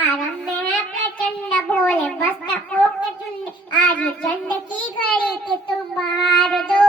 आराम में है प्रचंड भोले बसता कोक चुंड आज चंड की घड़ी के तुम बाहर दो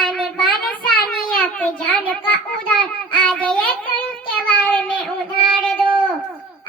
आने बाने सानिया के जान का उधार आज ये कल के बारे में उधार दो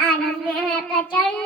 आराम में है प्रचंड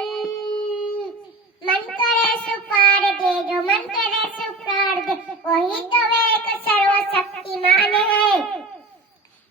मन करे सुपार दे जो मन करे सुपार दे वही तो एक सर्वशक्तिमान है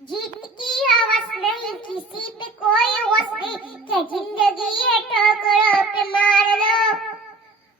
जीत की हवस नहीं किसी पे कोई वस नहीं कि जिंदगी ये ठोकरों पे मार दो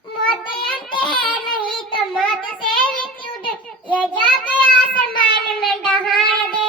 मौत अंत है नहीं तो मौत से भी क्यों डर ये जाके आसमान में दहाड़ दे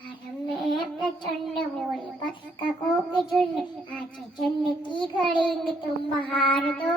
हरम में प्रचंड बोले बस का कोक झुंड आज जन्म की घड़ी में तुम बहार दो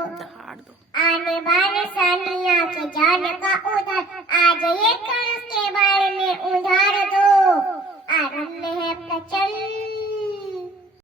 आने बाने सानिया के जा